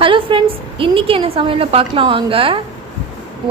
Hello friends, இன்றைக்கி என்ன சமையலில் பார்க்கலாம் வாங்க.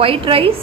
ஒயிட் ரைஸ்,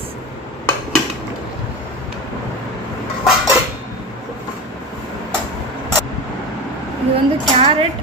இது வந்து கேரட்,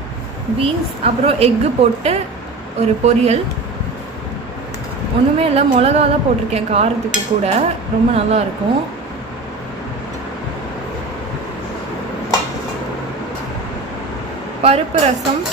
பீன்ஸ், அப்புறம் எக்கு போட்டு ஒரு பொரியல். ஒன்றுமே இல்லை, மிளகா தான் போட்டிருக்கேன் காரத்துக்கு கூட, ரொம்ப நல்லாயிருக்கும். பருப்பு ரசம்,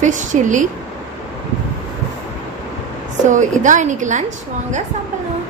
ஃபிஷ் சில்லி. ஸோ இதான் இன்னைக்கு லன்ச். வாங்க சாப்பிடலாம்.